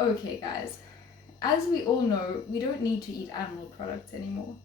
Okay, guys. As we all know, we don't need to eat animal products anymore.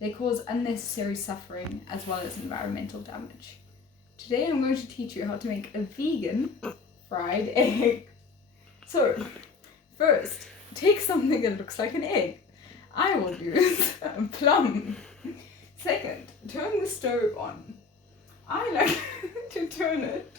They cause unnecessary suffering as well as environmental damage. Today I'm going to teach you how to make a vegan fried egg. So, first, take something that looks like an egg. I will use a plum. Second, turn the stove on. I like to turn it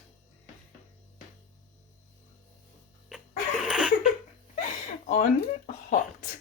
on hot.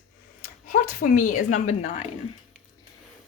Hot for me is number 9.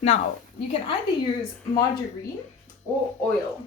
Now, you can either use margarine or oil.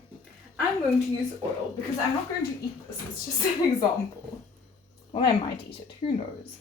I'm going to use oil because I'm not going to eat this. It's just an example. Well, I might eat it. Who knows?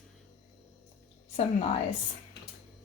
Some nice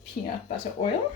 peanut butter oil.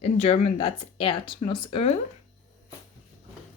In German, that's Erdnussöl.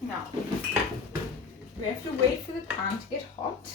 Now, we have to wait for the pan to get hot.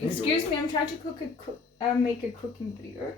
Excuse me, I'm trying to make a cooking video.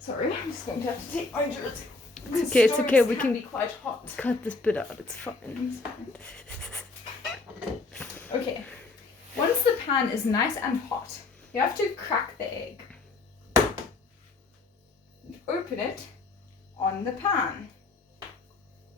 Sorry, I'm just going to have to take my jersey. It's okay, we can be quite hot. cut this bit out, it's fine. Okay, once the pan is nice and hot, you have to crack the egg. Open it on the pan.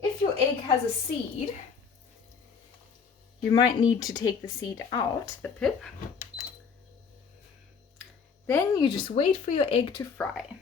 If your egg has a seed, you might need to take the seed out, the pip. Then you just wait for your egg to fry.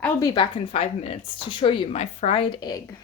I'll be back in 5 minutes to show you my fried egg.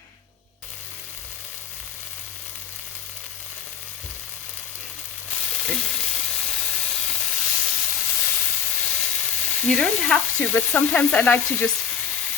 You don't have to, but sometimes I like to just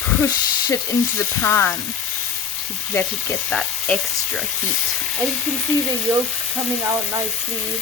push it into the pan to let it get that extra heat. And you can see the yolk coming out nicely.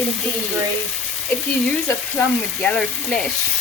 Indeed. Great. If you use a plum with yellow flesh,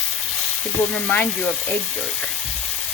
it will remind you of egg yolk,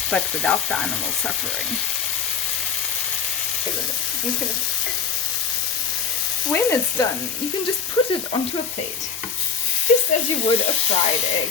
but without the animal suffering. When it's done, you can just put it onto a plate, just as you would a fried egg.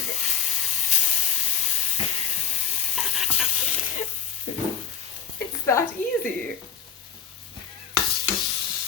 It's that easy.